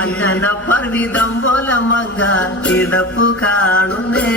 അഞ്ജന പർവിതം പോലെ മങ്ക കിടപ്പു കാണുന്നേ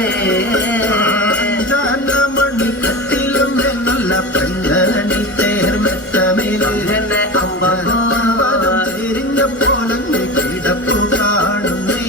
മണിക്കട്ടിലും നല്ല പെണ്ണി തേർമെത്തമേലെ അമ്പരിഞ്ഞ പോലെ കിടപ്പു കാണുന്നേ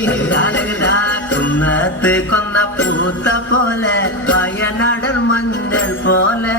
കുന്നത്ത് കൊന്ന പൂത്ത പോലെ വയനാടൻ മഞ്ഞൾ പോലെ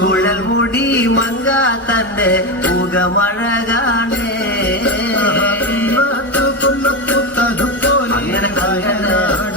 കുഴൽ മുടി മങ്ക തന്റെ മുഖമഴ കാണേ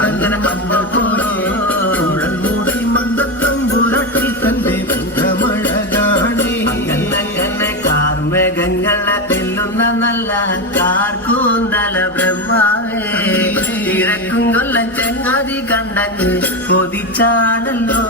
അങ്ങനെ മഞ്ഞൾ പോലെ കുഴൽ മുടി മന്ദത്തമ്പുരട്ടി തന്റെ മുഖമഴ കാണേ അങ്ങനെ കാർമേഘങ്ങളെ തെല്ലുന്ന നല്ല കാർക്കൂന്തല ബ്രഹ്മാവേ ഇഴക്കും കൊല്ലം ചെങ്ങാതി കണ്ടങ്ങ് കൊതിച്ചാണല്ലോ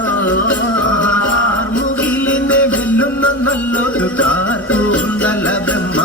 മുകിലിനെ വെല്ലുന്ന നല്ലൊരു കാർക്കൂന്തല ബ്രഹ്മ